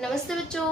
नमस्ते बच्चों।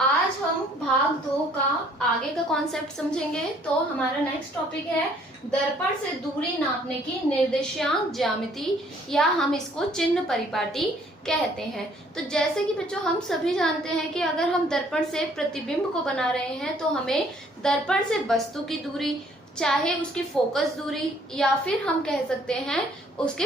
आज हम भाग 2 का आगे का कॉन्सेप्ट समझेंगे। तो हमारा नेक्स्ट टॉपिक है दर्पण से दूरी नापने की निर्देशांक ज्यामिति, या हम इसको चिन्ह परिपाटी कहते हैं। तो जैसे कि बच्चों हम सभी जानते हैं कि अगर हम दर्पण से प्रतिबिंब को बना रहे हैं तो हमें दर्पण से वस्तु की दूरी, चाहे उसकी फोकस दूरी या फिर हम कह सकते हैं उसके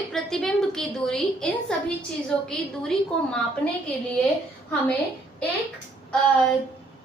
प्रतिबिंब की दूरी, इन सभी चीजों की दूरी को मापने के लिए हमें एक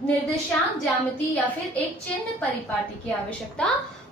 निर्देशांक ज्यामिति या फिर एक चिन्ह परिपाटी की आवश्यकता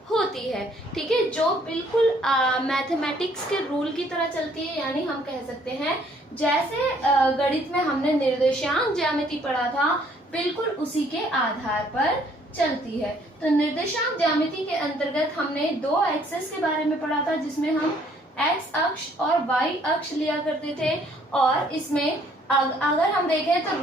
होती है। ठीक है, जो बिल्कुल मैथमेटिक्स के रूल की तरह चलती है। यानी हम कह सकते हैं जैसे गणित में हमने निर्देशांक ज्यामिति पढ़ा था, बिल्कुल उसी के आधार पर चलती है। तो निर्देशांक ज्यामिति के अंतर्गत हमने दो एक्सेस के बारे में पढ़ा था, जिसमें हम एक्स अक्ष और वाई अक्ष लिया करते थे। और इसमें अगर हम देखें तो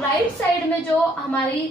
राइट साइड में जो हमारी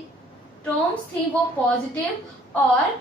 टर्म्स थी वो पॉजिटिव, और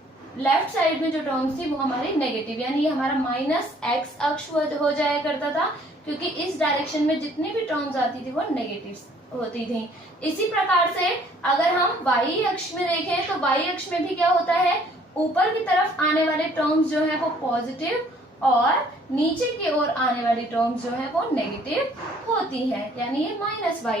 लेफ्ट साइड में जो टर्म्स थी वो हमारी नेगेटिव। यानी ये हमारा माइनस एक्स अक्ष हो जाया करता था, क्योंकि इस डायरेक्शन में जितनी भी टर्म्स आती थी वो नेगेटिव होती थी। इसी प्रकार से अगर हम वाई अक्ष में देखें तो वाई अक्ष में भी क्या होता है, ऊपर की तरफ आने वाले टर्म्स जो है वो पॉजिटिव और नीचे की ओर आने वाली टर्म्स जो है वो नेगेटिव होती है। यानी ये माइनस वाई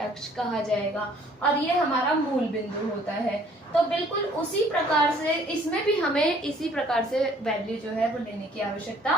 अक्ष कहा जाएगा, और ये हमारा मूल बिंदु होता है। तो बिल्कुल उसी प्रकार से इसमें भी हमें इसी प्रकार से वैल्यू जो है वो लेने की आवश्यकता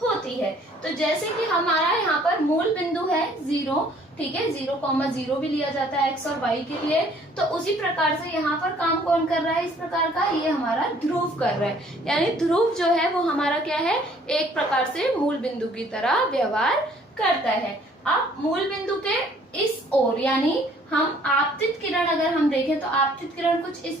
होती है। तो जैसे कि हमारा यहाँ पर मूल बिंदु है 0, ठीक है, 0,0 भी लिया जाता है एक्स और वाई के लिए। तो उसी प्रकार से यहाँ पर काम कौन कर रहा है इस प्रकार का, ये हमारा ध्रुव कर रहा है। यानी ध्रुव जो है वो हमारा क्या है, एक प्रकार से मूल बिंदु की तरह व्यवहार करता है। अब मूल बिंदु के इस ओर, यानी हम आपतित किरण अगर हम देखें तो आपतित किरण कुछ इस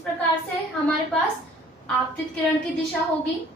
प्रकार से हमारे पास आपतित किरण की दिशा होगी।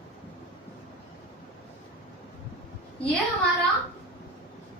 ये हमारा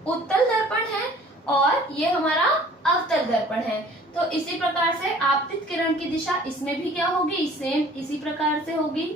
उत्तल दर्पण है और ये हमारा अवतल दर्पण है। तो इसी प्रकार से आपतित किरण की दिशा इसमें भी क्या होगी, सेम इसी प्रकार से होगी।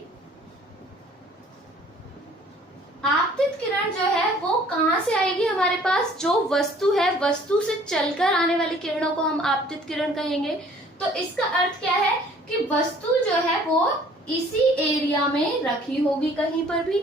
आपतित किरण जो है वो कहां से आएगी हमारे पास, जो वस्तु है वस्तु से चलकर आने वाली किरणों को हम आपतित किरण कहेंगे। तो इसका अर्थ क्या है कि वस्तु जो है वो इसी एरिया में रखी होगी कहीं पर भी,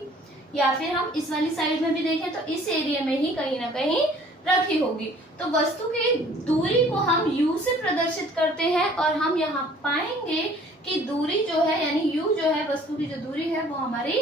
या फिर हम इस वाली साइड में भी देखें तो इस एरिया में ही कहीं ना कहीं रखी होगी। तो वस्तु की दूरी को हम u से प्रदर्शित करते हैं, और हम यहाँ पाएंगे कि दूरी जो है यानी u जो है वस्तु की जो दूरी है वो हमारी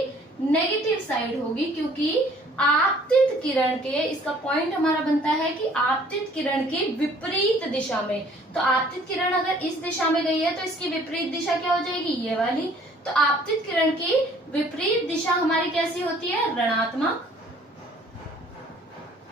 नेगेटिव साइड होगी, क्योंकि आपतित किरण के, इसका पॉइंट हमारा बनता है कि आपतित किरण के विपरीत दिशा में। तो आपतित किरण अगर इस दिशा में गई है तो इसकी विपरीत दिशा क्या हो जाएगी, ये वाली। तो आपतित किरण की विपरीत दिशा हमारी कैसी होती है, ऋणात्मक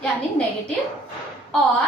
यानी नेगेटिव। और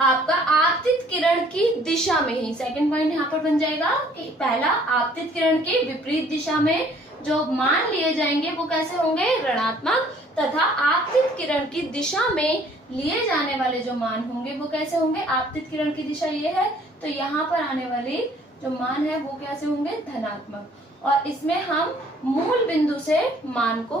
आपका आपतित किरण की दिशा में ही सेकंड पॉइंट यहाँ पर बन जाएगा कि पहला, आपतित किरण के विपरीत दिशा में जो मान लिए जाएंगे वो कैसे होंगे, ऋणात्मक, तथा आपतित किरण की दिशा में लिए जाने वाले जो मान होंगे वो कैसे होंगे, आपतित किरण की दिशा ये है तो यहाँ पर आने वाले जो मान है वो कैसे होंगे, धनात्मक। और इसमें हम मूल बिंदु से मान को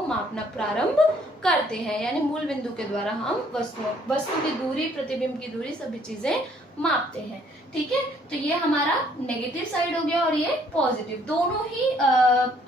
मापना प्रारंभ करते हैं। यानी मूल बिंदु के द्वारा हम वस्तु की दूरी, प्रतिबिंब की दूरी, सभी चीजें मापते हैं। ठीक है, तो ये हमारा नेगेटिव साइड हो गया और ये पॉजिटिव। दोनों ही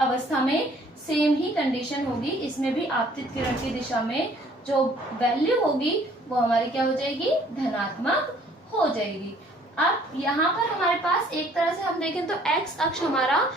अवस्था में सेम ही कंडीशन होगी। इसमें भी आपतित किरण की दिशा में जो वैल्यू होगी वो हमारी क्या हो जाएगी, धनात्मक हो जाएगी। अब यहाँ पर हमारे पास एक तरह से हम देखें तो एक्स अक्ष हमारा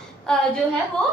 जो है वो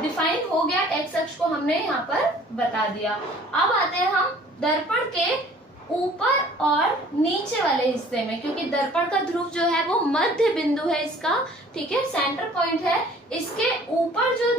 डिफाइन हो गया। एक्स अक्ष को हमने यहाँ पर बता दिया। अब आते हैं हम दर्पण के ऊपर और नीचे वाले हिस्से में, क्योंकि दर्पण का ध्रुव जो है वो मध्य बिंदु है इसका, ठीक है, सेंटर पॉइंट है। इसके ऊपर जो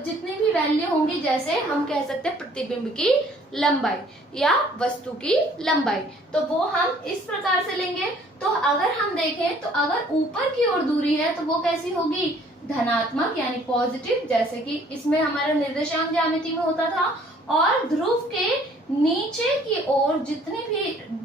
जितनी भी वैल्यू होंगी, जैसे हम कह सकते हैं प्रतिबिंब की लंबाई या वस्तु की लंबाई, तो वो हम इस प्रकार से लेंगे। तो अगर हम देखें तो अगर ऊपर की ओर दूरी है तो वो कैसी होगी, धनात्मक यानी पॉजिटिव, जैसे कि इसमें हमारा निर्देशांक ज्यामिति में होता था। और ध्रुव के नीचे की ओर जितनी भी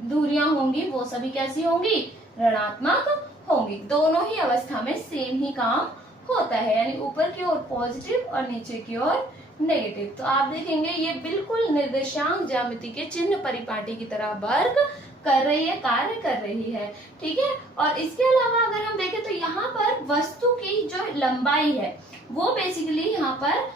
दूरियां होंगी वो सभी कैसी होंगी, ऋणात्मक होंगी। दोनों ही अवस्था में सेम ही काम होता है, यानी ऊपर की ओर पॉजिटिव और नीचे की ओर नेगेटिव। तो आप देखेंगे ये बिल्कुल निर्देशांक ज्यामिति के चिन्ह परिपाटी की तरह वर्क कर रही है, कार्य कर रही है। ठीक है, और इसके अलावा अगर हम देखें तो यहाँ पर वस्तु की जो लंबाई है वो बेसिकली यहाँ पर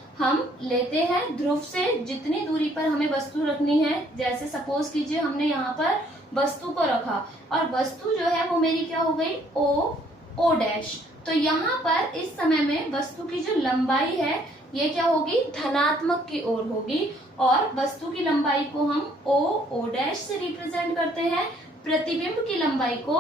हम लेते हैं ध्रुव से जितनी दूरी पर हमें वस्तु रखनी है। जैसे सपोज कीजिए हमने यहाँ पर वस्तु को रखा और वस्तु जो है वो मेरी क्या हो गई, ओ डैश। तो यहाँ पर इस समय में वस्तु की जो लंबाई है ये क्या होगी, धनात्मक की ओर होगी, और वस्तु की लंबाई को हम ओ डैश से रिप्रेजेंट करते हैं, प्रतिबिंब की लंबाई को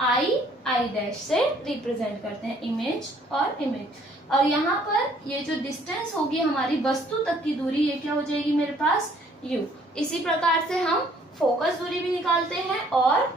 आई डैश से रिप्रेजेंट करते हैं, इमेज और इमेज। और यहाँ पर ये जो डिस्टेंस होगी हमारी वस्तु तक की दूरी, ये क्या हो जाएगी मेरे पास, यू। इसी प्रकार से हम फोकस दूरी भी निकालते हैं और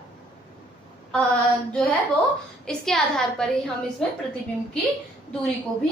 जो है वो इसके आधार पर ही हम इसमें प्रतिबिंब की दूरी को भी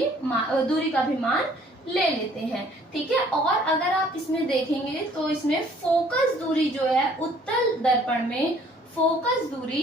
दूरी का भी मान ले लेते हैं। ठीक है, और अगर आप इसमें देखेंगे तो इसमें फोकस दूरी जो है उत्तल दर्पण में फोकस दूरी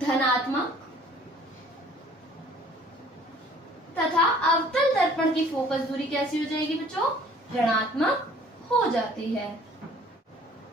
धनात्मक तथा अवतल दर्पण की फोकस दूरी कैसी हो जाएगी बच्चों, ऋणात्मक हो जाती है।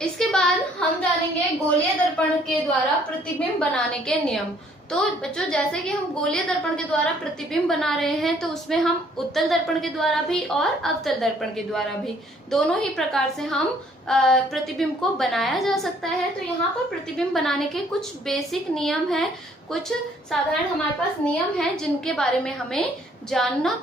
इसके बाद हम जानेंगे गोलीय दर्पण के द्वारा प्रतिबिंब बनाने के नियम। तो बच्चों जैसे कि हम गोलीय दर्पण के द्वारा प्रतिबिंब बना रहे हैं तो उसमें हम उत्तल दर्पण के द्वारा भी और अवतल दर्पण के द्वारा भी दोनों ही प्रकार से हम प्रतिबिंब को बनाया जा सकता है। तो यहाँ पर प्रतिबिंब बनाने के कुछ बेसिक नियम हैं, कुछ साधारण हमारे पास नियम हैं जिनके बारे में हमें जानना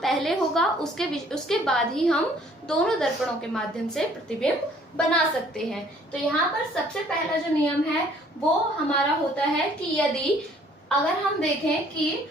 पहले होगा, उसके बाद ही हम दोनों दर्पणों के माध्यम से प्रतिबिंब बना सकते हैं। तो यहाँ पर सबसे पहला जो नियम है वो हमारा होता है कि यदि अगर हम देखें कि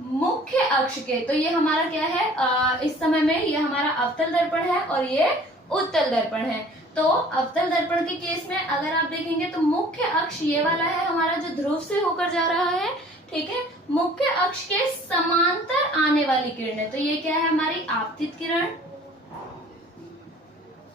मुख्य अक्ष के, तो ये हमारा क्या है, इस समय में ये हमारा अवतल दर्पण है और ये उत्तल दर्पण है। तो अवतल दर्पण के केस में अगर आप देखेंगे तो मुख्य अक्ष ये वाला है हमारा जो ध्रुव से होकर जा रहा है। ठीक है, मुख्य अक्ष के समांतर आने वाली किरणें, तो ये क्या है हमारी आपतित किरण।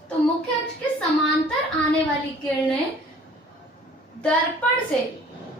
तो मुख्य अक्ष के समांतर आने वाली किरणें दर्पण से,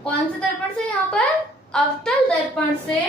कौन से दर्पण से, यहाँ पर अवतल दर्पण से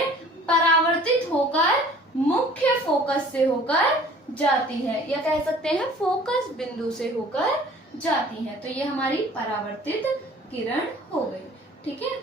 परावर्तित होकर मुख्य फोकस से होकर जाती है, या कह सकते हैं फोकस बिंदु से होकर जाती है। तो ये हमारी परावर्तित किरण हो गई। ठीक है,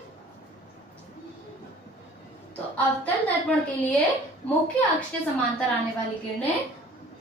तो अवतल दर्पण के लिए मुख्य अक्ष के समांतर आने वाली किरणें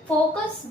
फोकस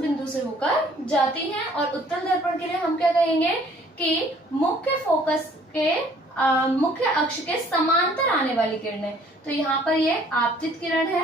बिंदु से होकर जाती हैं, और उत्तल दर्पण के लिए हम क्या कहेंगे कि मुख्य फोकस के मुख्य अक्ष के समांतर आने वाली किरणें। तो यहाँ पर ये आपतित किरण है,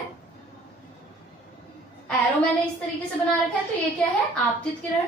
एरो मैंने इस तरीके से बना रखा है, तो ये क्या है, आपतित किरण।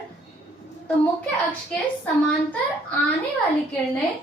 तो मुख्य अक्ष के समांतर आने वाली किरणें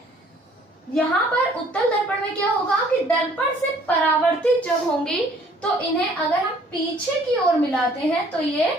यहाँ पर उत्तल दर्पण में क्या होगा कि दर्पण से परावर्तित जब होंगी तो इन्हें अगर हम पीछे की ओर मिलाते हैं तो ये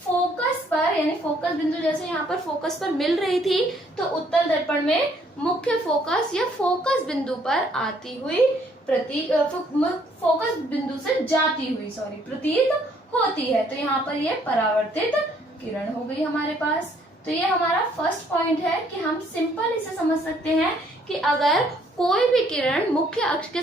फोकस पर, यानी फोकस बिंदु जैसे यहाँ पर फोकस पर मिल रही थी, तो उत्तल दर्पण में मुख्य फोकस या फोकस बिंदु पर आती हुई फोकस बिंदु से जाती हुई प्रतीत होती है। तो यहाँ पर ये परावर्तित किरण हो गई हमारे पास। तो ये हमारा फर्स्ट पॉइंट है कि हम सिंपल इसे समझ सकते हैं कि अगर कोई भी किरण मुख्य अक्ष के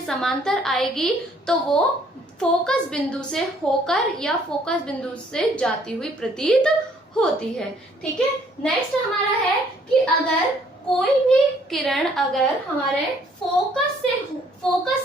समांतर आएगी तो वो फोकस बिंदु से होकर या फोकस बिंदु से जाती हुई प्रतीत होती है। ठीक है, नेक्स्ट हमारा है कि अगर कोई भी किरण अगर हमारे फोकस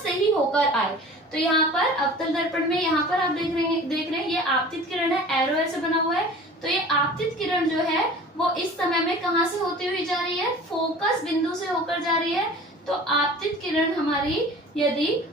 से ही होकर आए, तो यहाँ पर अवतल दर्पण में यहाँ पर आप देख रहे हैं ये आपतित किरण है, एरो ऐसे बना हुआ है। तो ये आपतित किरण जो है वो इस समय में कहाँ से होती हुई जा रही है, फोकस बिंदु से होकर जा रही है। तो आपतित किरण हमारी यदि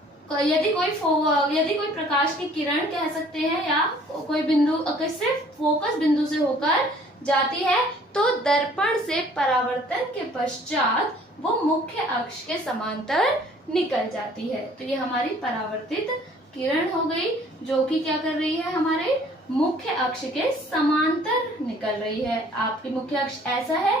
कोई प्रकाश की किरण कह सकते हैं या कोई बिंदु अगर सिर्फ फोकस बिंदु से होकर जाती है तो दर्पण से परावर्तन के पश्चात वो मुख्य अक्ष के समांतर निकल जाती है। तो ये हमारी परावर्तित किरण हो गई जो कि क्या कर रही है, हमारे मुख्य अक्ष के समांतर निकल रही है। आपकी मुख्य अक्ष ऐसा है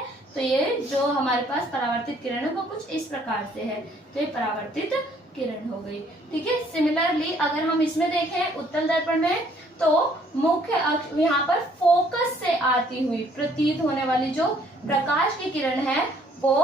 तो ये जो हमारे पास परावर्तित किरण है वो कुछ इस प्रकार से है, तो ये परावर्तित किरण हो गई। ठीक है, सिमिलरली अगर हम इसमें देखें उत्तल दर्पण में तो मुख्य अक्ष यहाँ पर फोकस से आती हुई प्रतीत होने वाली जो प्रकाश की किरण है वो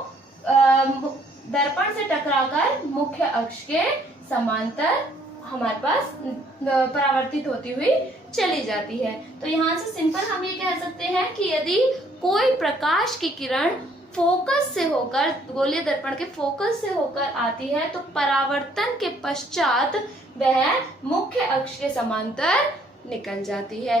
दर्पण से टकराकर मुख्य अक्ष के समांतर हमारे पास परावर्तित होती हुई चली जाती है। तो यहाँ से सिंपल हम ये कह सकते हैं कि यदि कोई प्रकाश की किरण फोकस से होकर, गोलीय दर्पण के फोकस से होकर आती है तो परावर्तन के पश्चात वह मुख्य अक्ष के समांतर निकल जाती है।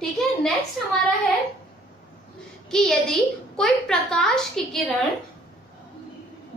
ठीक है, नेक्स्ट हमारा है कि यदि कोई प्रकाश की किरण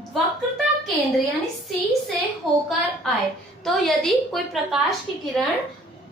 वक्रता केंद्र यानी C से होकर आए, तो यदि कोई प्रकाश की किरण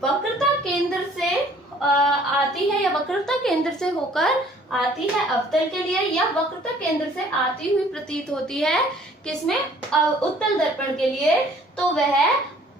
वक्रता केंद्र से आती है या वक्रता केंद्र से होकर आती है अवतल के लिए, या वक्रता केंद्र से आती हुई प्रतीत होती है किसमें, उत्तल दर्पण के लिए, तो वह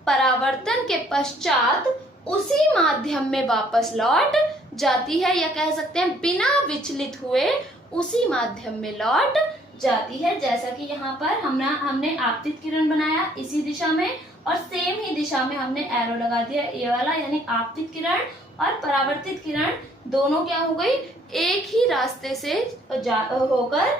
परावर्तन के पश्चात उसी माध्यम में वापस लौट जाती है, या कह सकते हैं बिना विचलित हुए उसी माध्यम में लौट जाती है। जैसा कि यहाँ पर हमने आपतित किरण बनाया इसी दिशा में, और सेम ही दिशा में हमने एरो लगा दिया ये वाला, यानी आपतित किरण और परावर्तित किरण दोनों क्या हो गई, एक ही रास्ते से होकर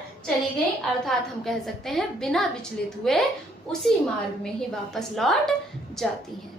चली गई, अर्थात हम कह सकते हैं बिना विचलित हुए उसी मार्ग में ही वापस लौट जाती हैं।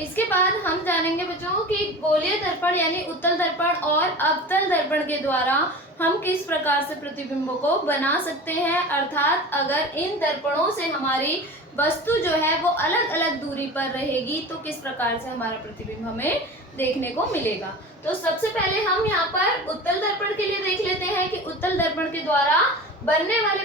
इसके बाद हम जानेंगे बच्चों कि गोलीय दर्पण यानी उत्तल दर्पण और अवतल दर्पण के द्वारा हम किस प्रकार से प्रतिबिंबों को बना सकते हैं, अर्थात अगर इन दर्पणों से हमारी वस्तु जो है वो अलग अलग दूरी पर रहेगी तो किस प्रकार से हमारा प्रतिबिंब हमें देखने को मिलेगा। तो सबसे पहले हम यहाँ पर उत्तल दर्पण के लिए देख लेते हैं कि उत्तल दर्पण के द्वारा बनने वाले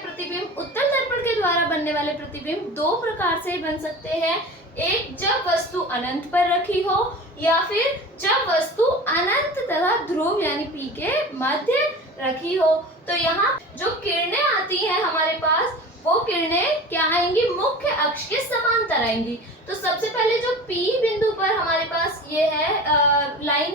प्रतिबिंब, उत्तल दर्पण के द्वारा बनने वाले प्रतिबिंब दो प्रकार से बन सकते हैं। एक, जब वस्तु अनंत पर रखी हो, या फिर जब वस्तु अनंत तथा ध्रुव यानी P के मध्य रखी हो। तो यहाँ जो किरणें आती हैं हमारे पास, वो किरणें क्या आएंगी, मुख्य अक्ष के समांतर आएंगी। तो सबसे पहले जो P बिंदु पर हमारे पास ये है लाइन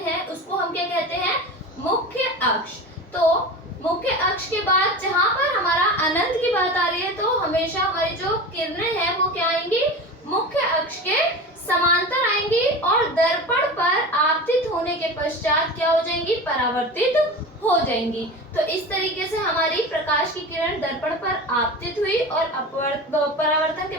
है, उसको हम क्या कहते हैं, मुख्य अक्ष। तो मुख्य अक्ष के बाद जहां पर हमारा अनंत की बात आ रही है, तो हमेशा हमारी जो किरणें हैं वो क्या आएंगी, मुख्य अक्ष के समांतर आएंगी, और दर्पण पर आपतित होने के पश्चात क्या हो जाएंगी, परावर्तित हो जाएंगी। तो इस तरीके से हमारी प्रकाश की किरण दर्पण पर आपतित हुई और परावर्तन के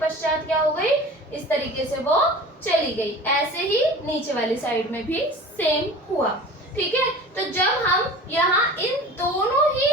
पश्चात क्या हो गई, इस तरीके से वो चली गई। ऐसे ही नीचे वाली साइड में भी सेम हुआ। ठीक है, तो जब हम यहाँ इन दोनों ही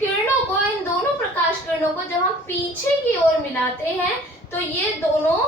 किरणों को, इन दोनों प्रकाश किरणों को जब हम पीछे की ओर मिलाते हैं, तो ये दोनों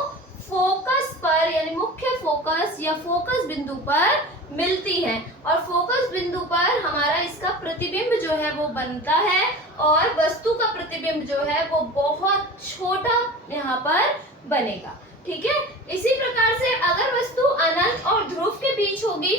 फोकस पर यानी मुख्य फोकस या फोकस बिंदु पर मिलती हैं, और फोकस बिंदु पर हमारा इसका प्रतिबिंब जो है वो बनता है, और वस्तु का प्रतिबिंब जो है वो बहुत छोटा यहाँ पर बनेगा। ठीक है, इसी प्रकार से अगर वस्तु अनंत और ध्रुव के बीच होगी,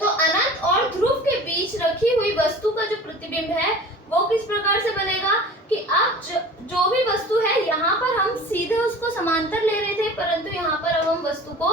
तो अनंत और ध्रुव के बीच रखी हुई वस्तु का जो प्रतिबिंब है वो किस प्रकार से बनेगा कि अब जो भी वस्तु है, यहाँ पर हम सीधे उसको समांतर ले रहे थे, परंतु यहाँ पर अब हम वस्तु को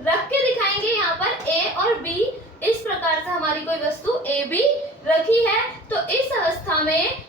रख के दिखाएंगे। यहाँ पर A और B, इस प्रकार से हमारी कोई वस्तु A B रखी है, तो इस अवस्था में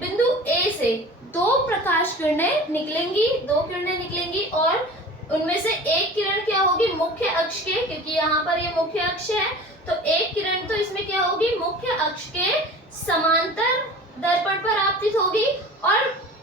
बिंदु A से दो प्रकाश किरणें निकलेंगी, और उनमें से एक किरण क्या होगी, मुख्य अक्ष के, क्योंकि यहाँ पर ये मुख्य अक्ष है, तो एक किरण तो इसमें क्या होगी, मुख्य अक्ष के समांतर दर्पण पर आपतित होगी, और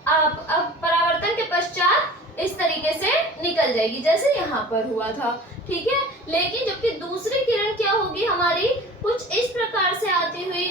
अब परावर्तन के पश्चात इस तरीके से निकल जाएगी जैसे यहाँ पर हुआ था। ठीक है, लेकिन जबकि दूसरी किरण क्या होगी, हमारी कुछ इस प्रकार से आती हुई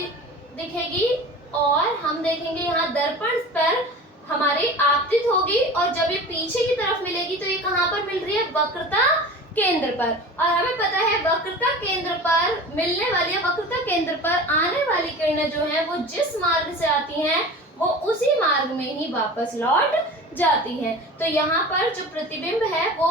दिखेगी, और हम देखेंगे यहाँ दर्पण पर हमारी आपतित होगी, और जब ये पीछे की तरफ मिलेगी तो ये कहाँ पर मिल रही है, वक्रता केंद्र पर। और हमें पता है वक्रता केंद्र पर मिलने वाली, वक्रता केंद्र पर आने वाली किरणें जो हैं वो जिस मार्ग से आती हैं वो उसी मार्ग में ही वापस लौट जाती हैं। तो यहाँ पर जो प्रतिबिंब है वो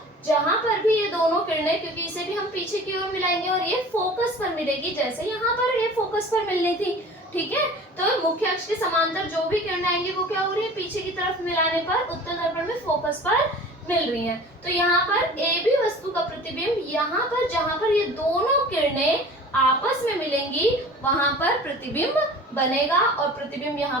जहां पर भी ये दोनों किरणें, क्योंकि इसे भी हम पीछे की ओर मिलाएंगे और ये फोकस पर मिलेगी, जैसे यहाँ पर ये फोकस पर मिलनी थी। ठीक है, तो मुख्य अक्ष के समांतर जो भी किरणें आएंगी वो क्या हो रही है, पीछे की तरफ मिलाने पर उत्तल दर्पण में फोकस पर मिल रही हैं। तो यहाँ पर ए बी वस्तु का प्रतिबिंब यहाँ पर, जहां पर ये दोनों किरणें आपस में मिलेंगी वहां पर प्रतिबिंब बनेगा, और प्रतिबिंब यहाँ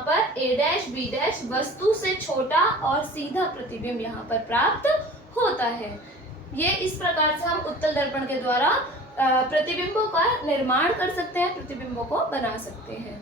पर ए डैश बी डैश वस्तु से छोटा और सीधा प्रतिबिंब यहाँ पर प्राप्त होता है। ये इस प्रकार से हम उत्तल दर्पण के द्वारा प्रतिबिंबों का निर्माण कर सकते हैं, प्रतिबिंबों को बना सकते हैं।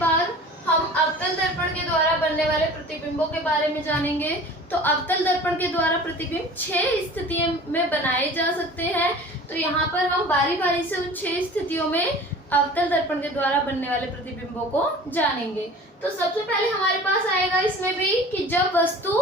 बाद हम अवतल दर्पण के द्वारा बनने वाले प्रतिबिंबों के बारे में जानेंगे। तो अवतल दर्पण के द्वारा प्रतिबिंब 6 स्थितियों में बनाए जा सकते हैं। तो यहाँ पर हम बारी बारी से उन 6 स्थितियों में अवतल दर्पण के द्वारा बनने वाले प्रतिबिंबों को जानेंगे। तो सबसे पहले हमारे पास आएगा इसमें भी कि जब वस्तु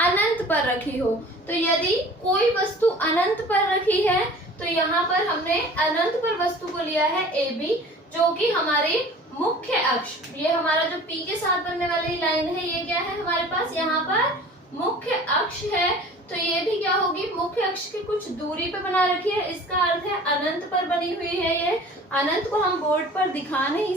अनंत पर रखी हो। तो यदि कोई वस्तु अनंत पर रखी है तो यहाँ पर हमने अनंत पर वस्तु को लिया है AB, जो कि हमारी मुख्य अक्ष, ये हमारा जो P के साथ बनने वाली लाइन है, ये क्या है हमारे पास यहाँ पर मुख्य अक्ष है। तो ये भी क्या होगी, मुख्य अक्ष की कुछ दूरी पे बना रखी है, इसका अर्थ है अनंत पर बनी हुई है। ये अनंत को हम बोर्ड पर दिखा नहीं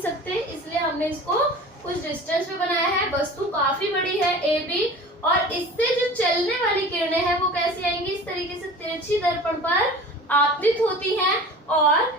सकते, इसलिए हमने इसको कुछ डिस्टेंस पे बनाया है। वस्तु काफी बड़ी है AB, और इससे जो चलने वाली किरणें हैं वो कैसी आएंगी, इस तरीके से तिरछी दर्पण पर आपतित होती हैं, और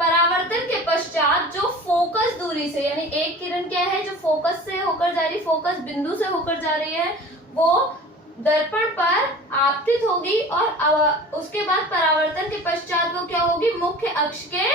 परावर्तन के पश्चात जो फोकस दूरी से, यानी एक किरण क्या है जो फोकस से होकर जा रही, फोकस बिंदु से होकर जा रही है, वो दर्पण पर आपतित होगी, और उसके बाद परावर्तन के पश्चात वो क्या होगी, मुख्य अक्ष के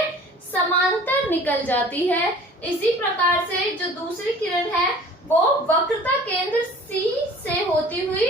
समांतर निकल जाती है। इसी प्रकार से जो दूसरी किरण है वो वक्रता केंद्र C से होती हुई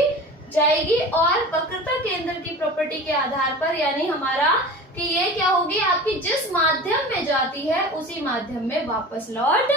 जाएगी, और वक्रता केंद्र की प्रॉपर्टी के आधार पर, यानी हमारा कि ये क्या होगी, आपकी जिस माध्यम में जाती है उसी माध्यम में वापस लौट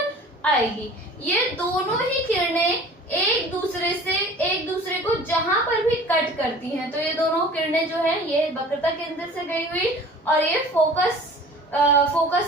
आएगी। ये दोनों ही किरणें एक दूसरे को जहां पर भी कट करती हैं, तो ये दोनों किरणें जो है ये वक्रता केंद्र से गई हुई, और ये फोकस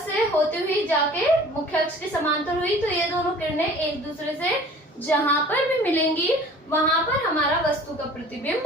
से होती हुई जाके मुख्य अक्ष के समांतर हुई। तो ये दोनों किरणें एक दूसरे से जहां पर भी मिलेंगी वहां पर हमारा वस्तु का प्रतिबिंब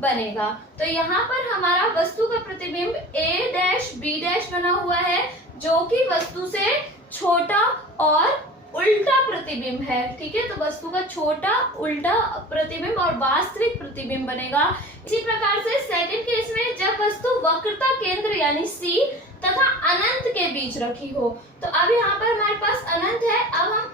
बनेगा। तो यहाँ पर हमारा वस्तु का प्रतिबिंब A', B' बना हुआ है, जो कि वस्तु से छोटा और उल्टा प्रतिबिंब है। ठीक है, तो वस्तु का छोटा उल्टा प्रतिबिंब और वास्तविक प्रतिबिंब बनेगा। इसी प्रकार से सेकंड केस में जब वस्तु वक्रता केंद्र यानी C तथा अनंत के बीच रखी हो। तो अब यहाँ पर हमारे पास अनंत है, अब हम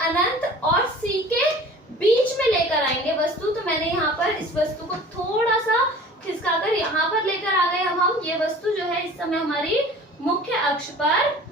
अनंत और C के बीच में लेकर आएंगे वस्तु। तो मैंने यहाँ पर इस वस्तु को थोड़ा सा खिसकाकर यहाँ पर लेकर आ गए। हम ये वस्तु जो है इस समय हमारी मुख्य अक्ष पर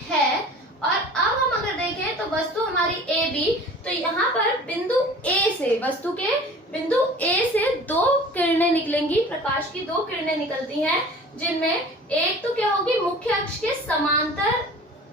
है, और अब हम अगर देखें तो वस्तु हमारी AB, तो यहाँ पर बिंदु A से, वस्तु के बिंदु A से 2 किरणें निकलेंगी, प्रकाश की 2 किरणें निकलती हैं, जिनमें एक तो क्या होगी, मुख्य अक्ष के समांतर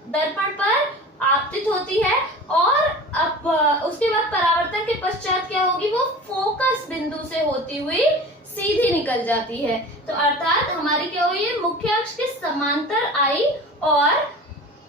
दर्पण पर आपतित होती है, और अब उसके बाद परावर्तन के पश्चात क्या होगी, वो फोकस बिंदु से होती हुई सीधी निकल जाती है। तो अर्थात हमारी क्या हुई है, मुख्य अक्ष के समांतर आई और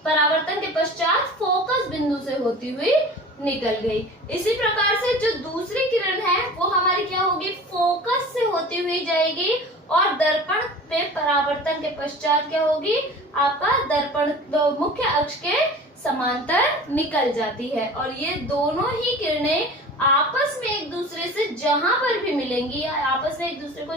परावर्तन के पश्चात फोकस बिंदु से होती हुई निकल गई। इसी प्रकार से जो दूसरी किरण है वो हमारी क्या होगी, फोकस से होती हुई जाएगी, और दर्पण पे परावर्तन के पश्चात क्या होगी, आपका दर्पण मुख्य अक्ष के समांतर निकल जाती है। और ये दोनों ही किरणें आपस में एक दूसरे से जहां पर भी मिलेंगी, या आपस में एक दूसरे को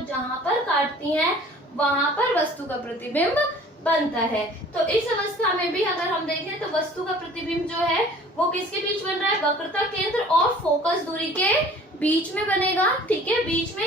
जहां पर काटती हैं, वहां पर वस्तु का प्रतिबिंब बनता है। तो इस अवस्था में भी अगर हम देखें तो वस्तु का प्रतिबिंब जो है वो किसके बीच बन रहा है, वक्रता केंद्र और फोकस दूरी के बीच में बनेगा। ठीक है, बीच में,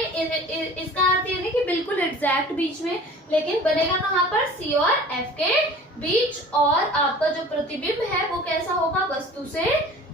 इसका अर्थ ये नहीं कि बिल्कुल एग्जैक्ट बीच में, लेकिन बनेगा कहाँ पर, C और F के बीच। और आपका जो प्रतिबिंब है वो कैसा होगा, वस्तु से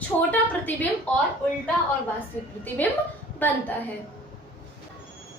छोटा प्रतिबिंब और उल्टा और वास्तविक प्रतिबिंब बनता है।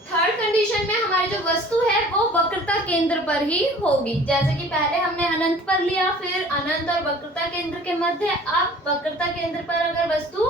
थर्ड कंडीशन में हमारी जो वस्तु है वो वक्रता केंद्र पर ही होगी। जैसे कि पहले हमने अनंत पर लिया, फिर अनंत और वक्रता केंद्र के मध्य, अब वक्रता केंद्र पर अगर वस्तु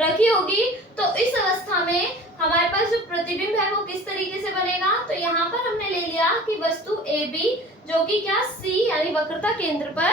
रखी होगी तो इस अवस्था में हमारे पास जो प्रतिबिंब है वो किस तरीके से बनेगा। तो यहाँ पर हमने ले लिया कि वस्तु AB जो कि क्या C यानी वक्रता केंद्र पर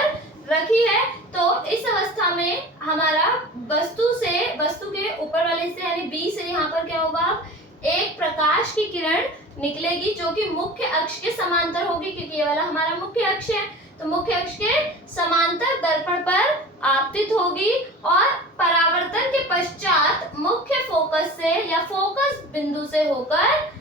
रखी है, तो इस अवस्था में हमारा वस्तु के ऊपर वाले हिस्से यानी B से यहाँ पर क्या होगा, एक प्रकाश की किरण निकलेगी जो कि मुख्य अक्ष के समांतर होगी, क्योंकि ये वाला हमारा मुख्य अक्ष है। तो मुख्य अक्ष के समांतर दर्पण पर आपतित होगी और परावर्तन के पश्चात मुख्य फोकस से या फोकस बिंदु से होकर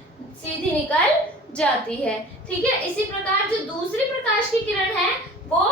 सीधी निकल जाती है। ठीक है, इसी प्रकार जो दूसरी प्रकाश की किरण है वो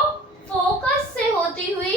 फोकस से होती हुई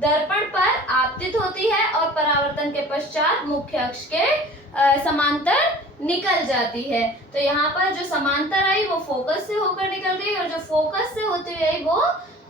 दर्पण पर आपतित होती है और परावर्तन के पश्चात मुख्य अक्ष के समांतर निकल जाती है। तो यहाँ पर जो समांतर आई वो फोकस से होकर निकल गई और जो फोकस से होती हुई आई वो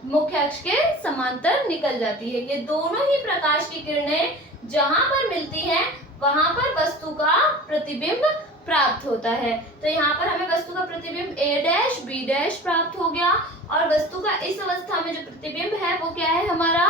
मुख्य अक्ष के समांतर निकल जाती है। ये दोनों ही प्रकाश की किरणें जहां पर मिलती हैं वहां पर वस्तु का प्रतिबिंब प्राप्त होता है। तो यहाँ पर हमें वस्तु का प्रतिबिंब A डैश B डैश प्राप्त हो गया और वस्तु का इस अवस्था में जो प्रतिबिंब है वो क्या है, हमारा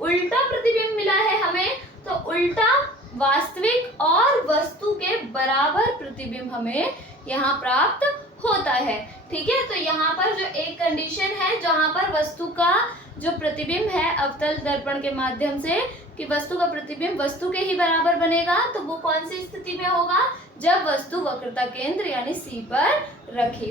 उल्टा प्रतिबिंब मिला है हमें। तो उल्टा वास्तविक और वस्तु के बराबर प्रतिबिंब हमें यहाँ प्राप्त होता है। ठीक है, तो यहाँ पर जो एक कंडीशन है जहाँ पर वस्तु का जो प्रतिबिंब है अवतल दर्पण के माध्यम से कि वस्तु का प्रतिबिंब वस्तु के ही बराबर बनेगा, तो वो कौन सी स्थिति में होगा, जब वस्तु वक्रता केंद्र यानी C पर रखी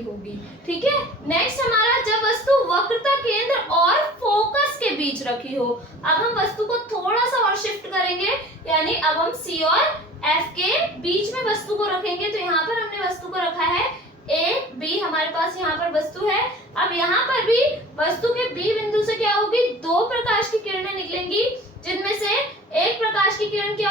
होगी। ठीक है, नेक्स्ट हमारा जब वस्तु वक्रता केंद्र और फोकस के बीच रखी हो। अब हम वस्तु को थोड़ा सा और शिफ्ट करेंगे, यानी अब हम C और F के बीच में वस्तु को रखेंगे। तो यहाँ पर हमने वस्तु को रखा है A B, हमारे पास यहाँ पर वस्तु है। अब यहाँ पर भी वस्तु के B बिंदु से क्या होगी, दो प्रकाश की किरणें निकलेंगी, जिनमें से एक प्रकाश की किरण क्या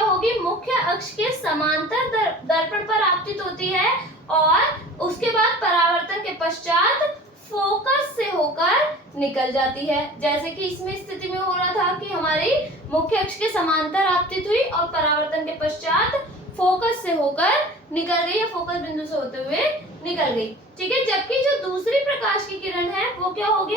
होगी, मुख्य अक्ष के समांतर दर्पण पर आपतित होती है और उसके बाद परावर्तन के पश्चात फोकस से होकर निकल जाती है। जैसे कि इसमें स्थिति में हो रहा था कि हमारी मुख्य अक्ष के समांतर आपतित हुई और परावर्तन के पश्चात फोकस से होकर निकल गई या फोकस बिंदु से होते हुए निकल गई। ठीक है, जबकि जो दूसरी प्रकाश की किरण है वो क्या होगी,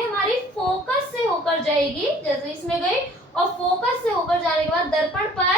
हमारी फोकस से होकर जाएगी, जैसे इसमें गई और फोकस से होकर जाने के बाद दर्पण पर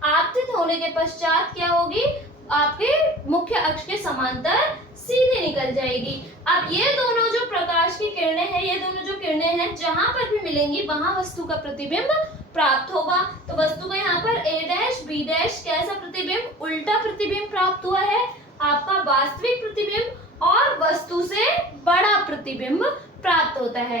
आपतित होने के पश्चात क्या होगी, आपके मुख्य अक्ष के समांतर सीधे निकल जाएगी। अब ये दोनों जो प्रकाश की किरणें हैं, ये दोनों जो किरणें हैं जहां पर भी मिलेंगी वहां वस्तु का प्रतिबिंब प्राप्त होगा। तो वस्तु को यहाँ पर A डैश B डैश कैसा प्रतिबिंब, उल्टा प्रतिबिंब प्राप्त हुआ है, आपका वास्तविक प्रतिबिंब और वस्तु से बड़ा प्रतिबिंब प्राप्त होता है।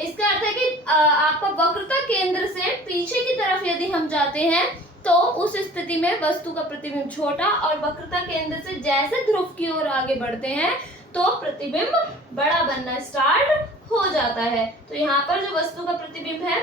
इसका अर्थ है कि आपका वक्रता केंद्र से पीछे की तरफ यदि हम जाते हैं तो उस स्थिति में वस्तु का प्रतिबिंब छोटा और वक्रता केंद्र से जैसे ध्रुव की ओर आगे बढ़ते हैं तो प्रतिबिंब बड़ा बनना स्टार्ट हो जाता है। तो यहाँ पर जो वस्तु का प्रतिबिंब है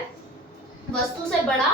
वस्तु से बड़ा,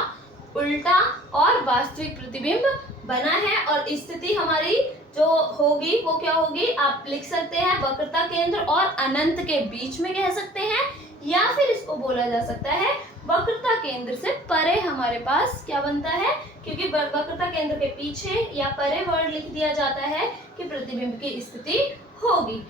उल्टा और वास्तविक प्रतिबिंब बना है और स्थिति हमारी जो होगी वो क्या होगी, आप लिख सकते हैं वक्रता केंद्र और अनंत के बीच में कह सकते हैं, या फिर इसको बोला जा सकता है वक्रता केंद्र से परे हमारे पास क्या बनता है, क्योंकि वक्रता केंद्र के पीछे या परे वर्ड लिख दिया जाता है कि प्रतिबिंब की स्थिति होगी।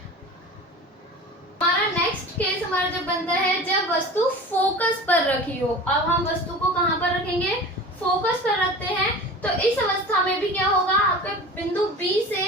हमारा नेक्स्ट केस हमारा जब बनता है जब वस्तु फोकस पर रखी हो। अब हम वस्तु को कहां पर रखेंगे, फोकस पर रखते हैं। तो इस अवस्था में भी क्या होगा, आपके बिंदु B से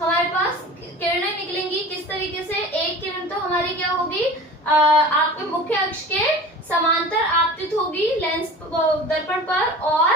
हमारे पास किरणें निकलेंगी। किस तरीके से, एक किरण तो हमारी क्या होगी, आपके मुख्य अक्ष के समांतर आपतित होगी लेंस दर्पण पर और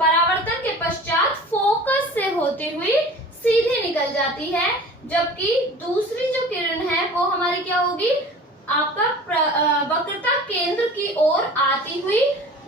परावर्तन के पश्चात फोकस से होती हुई सीधे निकल जाती है। जबकि दूसरी जो किरण है वो हमारी क्या होगी, आपका वक्रता केंद्र की ओर आती हुई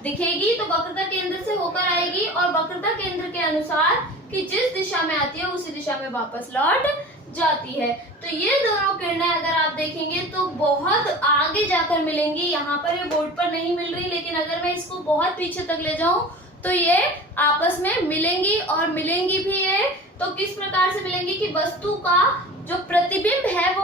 दिखेगी। तो वक्रता केंद्र से होकर आएगी और वक्रता केंद्र के अनुसार कि जिस दिशा में आती है उसी दिशा में वापस लौट जाती है। तो ये दोनों किरणें अगर आप देखेंगे तो बहुत आगे जाकर मिलेंगी। यहाँ पर ये बोर्ड पर नहीं मिल रही, लेकिन अगर मैं इसको बहुत पीछे तक ले जाऊं तो ये आपस में मिलेंगी और मिलेंगी भी है। तो किस प्रकार से मिलेंगी कि वस्तु का जो प्रतिबिंब है वो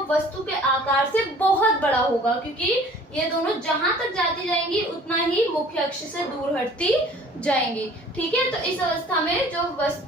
वस्तु के आकार से बहुत बड़ा होगा, क्योंकि ये दोनों जहां तक जाती जाएंगी उतना ही मुख्य अक्ष से दूर हटती जाएंगी। ठीक है, तो इस अवस्था में जो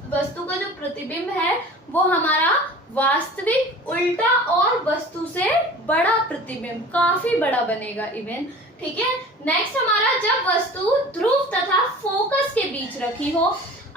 वस्तु का जो प्रतिबिंब है वो हमारा वास्तविक, उल्टा और वस्तु से बड़ा प्रतिबिंब, काफी बड़ा बनेगा इवन। ठीक है, नेक्स्ट हमारा जब वस्तु ध्रुव तथा फोकस के बीच रखी हो।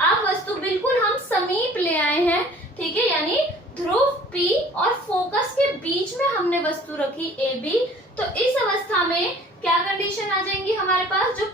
अब वस्तु बिल्कुल हम समीप ले आए हैं, ठीक है, यानी ध्रुव P और फोकस के बीच में हमने वस्तु रखी AB। तो इस अवस्था में क्या कंडीशन आ जाएंगी हमारे पास, जो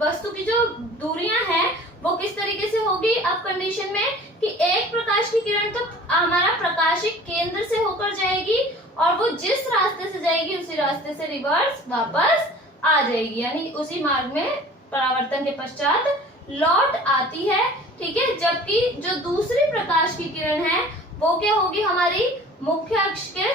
वस्तु की जो दूरियां हैं वो किस तरीके से होगी। अब कंडीशन में कि एक प्रकाश की किरण तो हमारा प्रकाशिक केंद्र से होकर जाएगी और वो जिस रास्ते से जाएगी उसी रास्ते से रिवर्स वापस आ जाएगी, यानी उसी मार्ग में परावर्तन के पश्चात लौट आती है। ठीक है, जबकि जो दूसरी प्रकाश की किरण है वो क्या होगी, हमारी मुख्य अक्ष के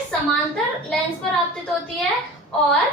समांतर लेंस पर आपतित होती है और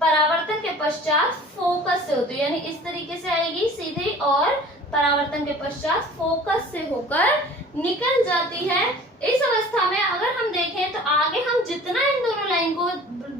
परावर्तन के पश्चात फोकस से होती है, यानी इस तरीके से आएगी सीधे और परावर्तन के पश्चात फोकस से होकर निकल जाती है। इस अवस्था में अगर हम देखें तो आगे हम जितना इन दोनों लाइन को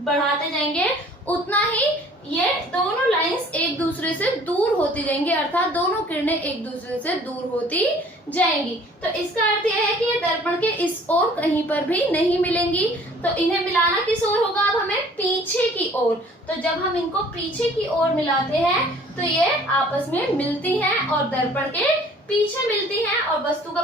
बढ़ाते जाएंगे उतना ही ये दोनों लाइंस एक दूसरे से दूर होती जाएंगी, अर्थात दोनों किरणें एक दूसरे से दूर होती जाएंगी। तो इसका अर्थ यह है कि ये दर्पण के इस ओर कहीं पर भी नहीं मिलेंगी। तो इन्हें मिलाना किस ओर होगा, अब हमें पीछे की ओर। तो जब हम इनको पीछे की ओर मिलाते हैं तो ये आपस में मिलती हैं और दर्पण के पीछे मिलती हैं, और वस्तु का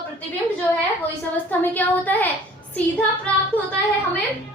प्रतिबिंब जो है वो इस अवस्था में क्या होता है, सीधा प्राप्त होता है हमें,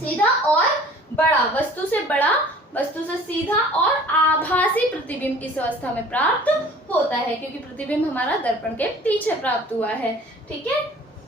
सीधा और बड़ा, वस्तु से बड़ा, वस्तु से सीधा और आभासी प्रतिबिंब इस अवस्था में प्राप्त होता है, क्योंकि प्रतिबिंब हमारा दर्पण के पीछे प्राप्त हुआ है। ठीक है,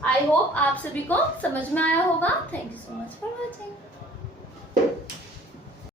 आई होप आप सभी को समझ में आया होगा। Thank you so much for watching.